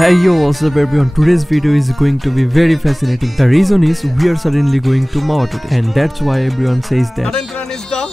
Hey yo, what's up everyone? Today's video is going to be very fascinating. The reason is we are suddenly going to Mawa today, and that's why everyone says that is the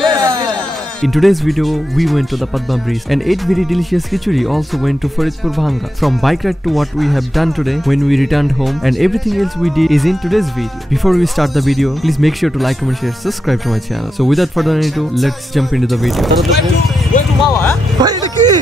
best. In today's video, we went to the Padma Bridge and ate very delicious khichuri. Also went to Faridpur Bhanga. From bike ride to what we have done today when we returned home, and everything else we did is in today's video. Before we start the video, please make sure to like, comment, share, subscribe to my channel. So without further ado, let's jump into the video. Wait to Mawa, huh? Why the key?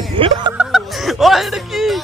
Why the key?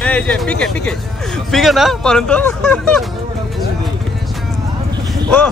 Hey, pick it. Pick it, na? Paranto. Oh,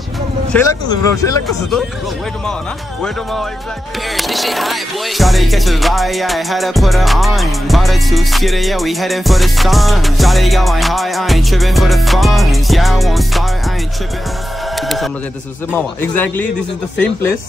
she like this, bro. She like this, though. Bro, way to Mawa, na? Way to Mawa, exactly. This shit hot, boy. Shawty catch a vibe, yeah, I had to put her on. Bought a two-seater, yeah, we heading for the sun. Shawty got my high, I ain't tripping for the funds. Yeah, I won't start, I ain't tripping. This is Mawa. Exactly, this is the same place.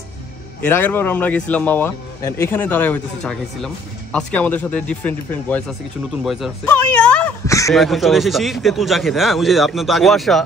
এর আগের বার আমরা গেছিলাম মাওয়া and এখানে দাঁড়ায় হইতেছে চা খাইছিলাম আজকে আমাদের সাথে ডিফারেন্ট বয়েজ আছে কিছু নতুন বয়েজ আছে এখন চলে এসেছি তেতুল চা খেতে হ্যাঁ ওই যে আপনি তো আগে ওয়াশা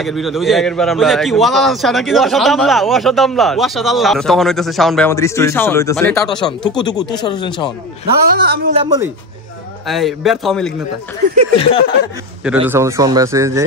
আগের ভিডিওতে ওই যে আগের বার আমরা কি ওয়ালা চা নাকি ওয়াশা দামলা তখন হইতেছে শাওন ভাই আমাদের স্টোরি দিছিল হইতেছে মানে টাটা শাওন থুকু তুই সরসেন শাওন না আমি বলি এই বের থাও মিলিক না তা এটা তো শাওন ভাই আছে যে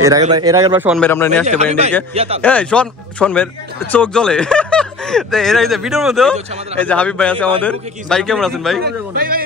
এর আগের বার শাওন ভাই আমরা নিয়ে আসতে পারি নাকি এই শাওন ভাই চোখ জ্বলে এরা এই যে ভিডিওর মধ্যে এই যে হাবিব ভাই আছে আমাদের ভাই কেমন আছেন ভাই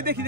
দেখি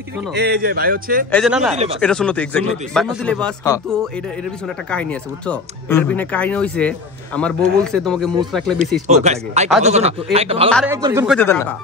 এই যে ভাই হচ্ছে এই যে না এটা শুনতে এক্স্যাক্টলি শুনতে লেবাস কিন্তু এর পিছনে একটা কাহিনী আছে বুঝছো এর পিছনে কাহিনী হইছে আমার বউ বলছে তোমাকে মুছ রাখলে বেশি স্মার্ট লাগে আরে একদম কইতে দেন না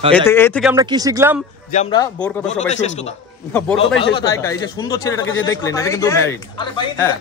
এই থেকে আমরা কি শিখলাম যে আমরা বোর কথা সবাই শুনবো বোর কথাই শেষ কথা এই যে সুন্দর ছেলেটাকে যে দেখলেন এটা কিন্তু ম্যারিড হ্যাঁ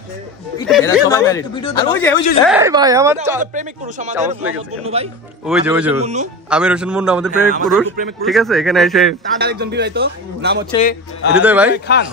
এরা সবাই ম্যারিড আর ওই যে এই ভাই আমার প্রেমিক পুরুষ আমাদের বন্ধু ভাই ওই যে আমির হোসেন মুন্না আমাদের প্রেমিক পুরুষ ঠিক আছে এখানে এসে তার আরেকজন বিবাহিত নাম হচ্ছে হৃদয় ভাই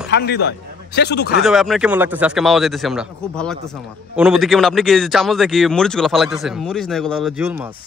খান হৃদয় সে শুধু হৃদয় ভাই আপনার কেমন লাগতেছে আজকে মাওয়া যাইতেছি আমরা খুব ভালো লাগতেছে আমার অনুভূতি কেমন আপনি কি চামচ দিয়ে কি মরিচগুলো ফালাইতেছেন মরিচ না এগুলো হলো জিউল মাছ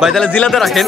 ভাই তাহলে জিলাতে রাখেন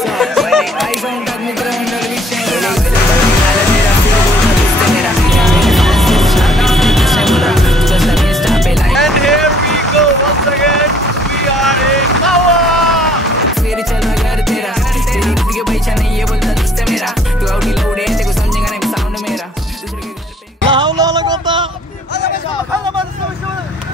And here we go once again. We are in Mawa.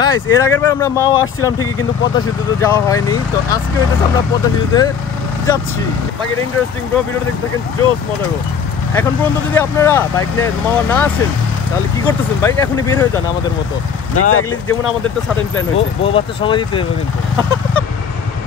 Guys, এর আগের বার আমরা মাওয়া আসছিলাম ঠিকই কিন্তু পদ্মা সেতুতে যাওয়া হয়নি তো আজকে হইতেছে আমরা পদ্মা সেতুতে যাচ্ছি বাকি ইন্টারেস্টিং ব্রো ভিডিওটা দেখতে থাকেন জোস মজা গো এখন পর্যন্ত যদি আপনারা বাইক নিয়ে মাওয়া না আসেন তাহলে কি করতেছেন ভাই এখনই বের হয়ে যান আমাদের মতো এক্স্যাক্টলি যেমন আমাদের তো সাডেন প্ল্যান হয়েছে বউ বাচ্চা সময় দিতে হবে কিন্তু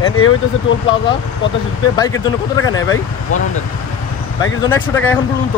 এন্ড এই হইতেছে টোল প্লাজা পদ্মা সেতুতে বাইকের জন্য কত টাকা নেয় ভাই 100 বাইকের জন্য 100 টাকা এখন পর্যন্ত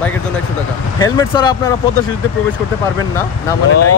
বাইকের জন্য 100 টাকা হেলমেট ছাড়া আপনারা পদ্মা সেতুতে প্রবেশ করতে পারবেন না না মানে নাই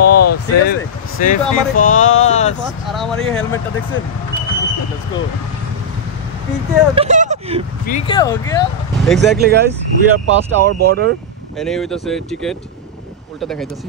সেফটি ফার্স্ট আর আমার এই হেলমেটটা দেখছেন লেটস গো पीके हो गया exactly guys we are past our border and এই হইতাছে টিকেট উল্টা দেখাইতাছি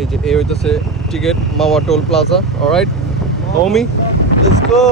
এই যে এই হইতাছে ticket Mawa toll plaza alright Homi let's go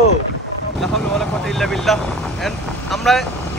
লা হাওলা ওয়ালা কুওয়াতা ইল্লা বিল্লাহ এন্ড আমরা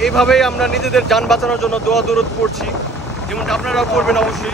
এইভাবেই আমরা নিজেদের জান বাঁচানোর জন্য দোয়া দরুদ পড়ছি যেমন আপনারাও করবেন অবশ্যই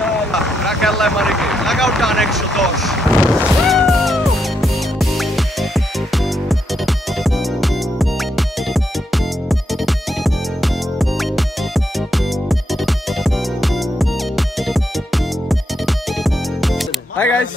রাখে আল্লাহ মারেকে লাগাও টান 110 Hi guys,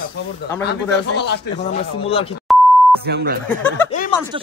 আমরা এখন কোথায় আছি? এখন আমরা সিমুলার আমরা এই মানুষটা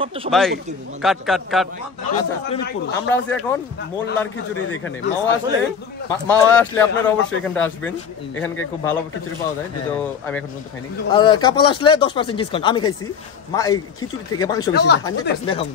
সবটা সময় করতে দিন কাট আমরা আছি এখন মোল্লার খিচুড়ি এখানে মাওয়া আসলে আপনারা অবশ্যই এখানটা আসবেন এখানকে খুব ভালো খিচুড়ি পাওয়া যায় যদিও আমি এখন পর্যন্ত খাইনি আর কাপাল আসলে 10% ডিসকাউন্ট আমি খাইছি এই খিচুড়ি থেকে মাংস বেশি না 100% দেখাবো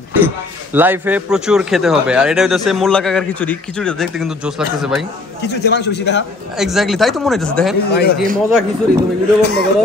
লাইফে প্রচুর খেতে হবে আর এটা হইতাছে মোল্লা কাকার খিচুড়িটা দেখতে কিন্তু জোস লাগতেছে ভাই খিচুড়িতে মাংস বেশি দেখা এক্স্যাক্টলি তাই তো মনে হইতাছে দেখেন ভাই যে মজা খিচুড়ি তুমি ভিডিও বন্ধ করো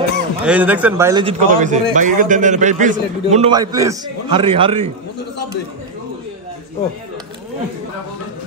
এই যে দেখছেন ভাই লেজিট কথা কইছে ভাই একে দেন ভাই প্লিজ মুন্নু ভাই প্লিজ হারি ও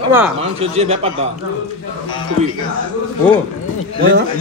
বাবা মাংস যে ব্যাপারটা খুবই ও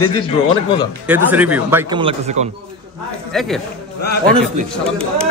লেজিট ব্রো অনেক মজা এটাতে রিভিউ ভাই কেমন লাগতেছে কোন একে অনেস্টলি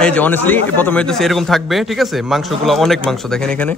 এই যে অনেস্টলি প্রথমে হইতেছে এরকম থাকবে ঠিক আছে মাংসগুলো অনেক মাংস দেখেন এখানে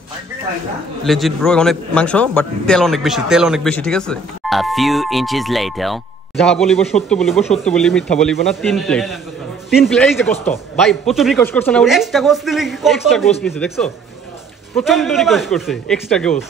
লেজিট ব্রো অনেক মাংস বাট তেল অনেক বেশি ঠিক আছে A few inches later যা বলিব সত্য বলি মিথ্যা বলিব না 3 প্লেট এই যে গোস্ত ভাই প্রচুর রিকোয়েস্ট করছ না উনি এক্সট্রা গোস্ত দিলে এক্সট্রা গোস্ত নিছে দেখছো প্রচন্ড রিকোয়েস্ট করছে এক্সট্রা গোস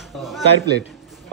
4 প্লেট।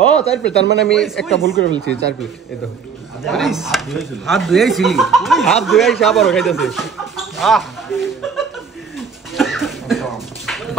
ও 4 প্লেট, তার মানে আমি একটা ভুল করে ফেলছি। 4 প্লেট এই দেখো। হাত ধুয়েছিলি? হাত ধুয়ে এসে আবারও খাইতেছে।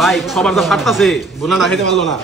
ভাই সবার তো ফাটতাছে, বোনা না খেতে পারলো না।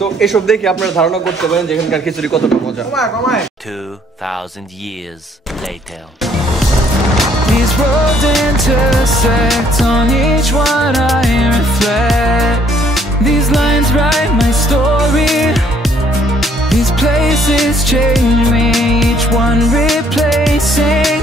তো এসব দেখে আপনারা ধারণা করতে পারেন যে এখানকার খিচুড়ি কতটা মজা। 2000 years later. These roads intersect, on each one I reflect. These lines write my story. These places change me, each one replacing.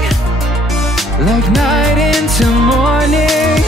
Like night into morning,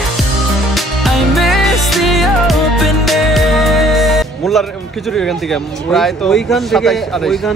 I miss the open air. মোল্লার খিচুড়ি এখান থেকে প্রায় তো ওইখান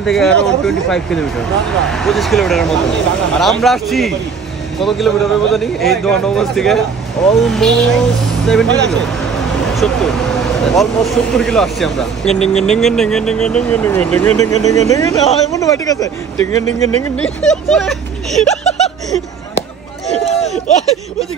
থেকে আরো 25 kilometre, 25 কিলোমিটারের মতো। আর আমরা আসছি কত কিলোমিটার হবে জানি, এই দোয়ানগঞ্জ থেকে অলমোস্ট 70 কিলো, 70, অলমোস্ট 70 কিলো আসছি আমরা। ঠিক আছে,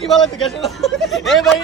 কি ভালো আছে ভাই,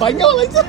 ভাইঙ্গা ভালো আছে।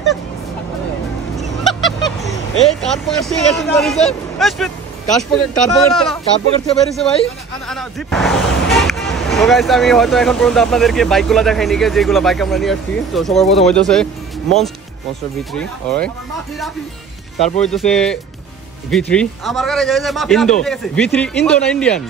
এই কার পকেট থেকে গ্যাস বেরিয়েছে, কার পকেট থেকে বেরিয়েছে ভাই। তো গাইস আমি হয়তো এখন পর্যন্ত আপনাদেরকে বাইকগুলো দেখাইনি, যেগুলো বাইক আমরা নিয়ে আসছি। তো সবার প্রথম হইতেছে মনস্টার V3, অলরাইট। তারপর হইতেছে V3 আমার গাড়ি যাইছে মাফি ইন্দো, V3 ইন্দো না ইন্ডিয়ান,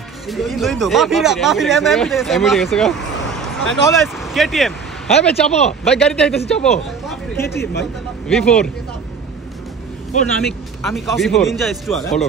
ইন্দো মাফি এমএ গেছে গা। And always KTM। হ্যাঁ ভাই চাপো, ভাই গাড়িতে আইতেছে, চাপো। KTM ভাই V4 ও না, আমি কাউসিকি নিনজা S2 হলো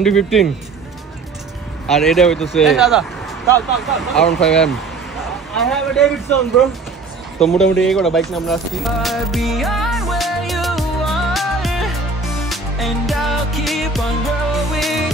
MD15। আর এটা হইতেছে দাদা চল R15M। I have a Davidson bro. তো মোটামুটি এই কটা বাইক নিয়ে আমরা আসছি। Beyond where you are, and I'll keep on growing.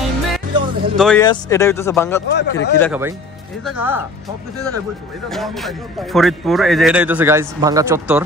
I miss. তো ইয়েস, এটা হইতেছে বাঙ্গা, কি লেখা ভাই? এই জায়গা সব কিছু জায়গায় বলছো, এটা ফরিদপুর। এই যে এটা হইতেছে গাইস ভাঙ্গা চত্বর।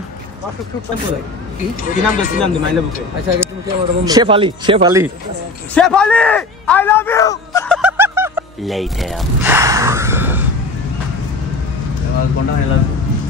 কি নাম দে মাইলা বুকে। আচ্ছা আগে তুমি কি আমার বন্ধু? Chef Ali I love you. Later.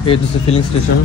এই হচ্ছে ফিলিং স্টেশন,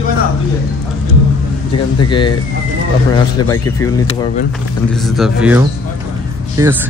যেখান থেকে আপনারা আসলে বাইকে ফিউল নিতে পারবেন। And this is the view. ঠিক আছে,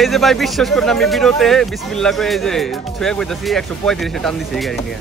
এই যে ভাই বিশ্বাস করেন আমি ভিডিওতে বিসমিল্লাহ কই এই যে ছুঁয়া কইতাছি 135 এ টান দিছে এই গাড়ি নিয়ে।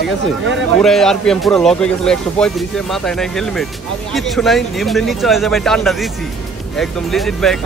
ঠিক আছে, পুরো আরপিএম পুরো লক হয়ে গেছিল 135 এ, মাথায় নাই হেলমেট, কিচ্ছু নাই, এমনি নিচে হয়ে যায় ভাই, টান্ডা দিছি একদম লিজিট ব্যাগ।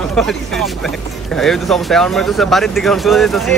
এই হইতেছে অবস্থা। আমার মনে হইতেছে বাড়ির দিকে চলে যেতেছি,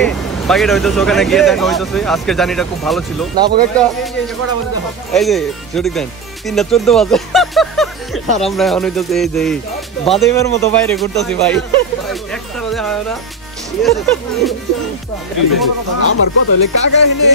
বাকিটা হইতেছে ওখানে গিয়ে দেখা হইতেছে। আজকে জানিটা খুব ভালো ছিল না, একটা এই যে জুড়ি দেন 3:14 বাজে। আর আমরা এখন হইতেছে এই যে বাদেমের মতো বাইরে ঘুরতেছি ভাই, একটা বাজে হয় না। আমার কথা হলে কাকা হেনে,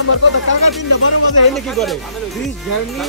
আমার কথা কাকা 3:12 বাজে হেনে কি করে? This journey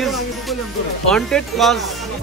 is haunted plus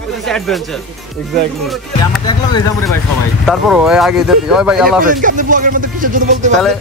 with adventure. Exactly, আমরা দেখলাম এই জামরে ভাই সবাই। তারপরও আগে দেখি ওই ভাই আল্লাহ হাফেজ। আপনি ব্লগের মধ্যে কিসের জন্য বলতে তাহলে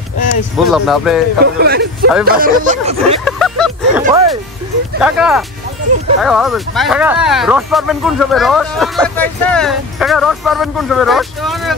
বললাম না আপনি, আমি ওই কাকা কাকা রস পারবেন কোন সময়? রস কাকা রস পারবেন কোন সময়? রস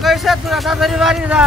কইছে তোরা তাড়াতাড়ি বাড়ি যা।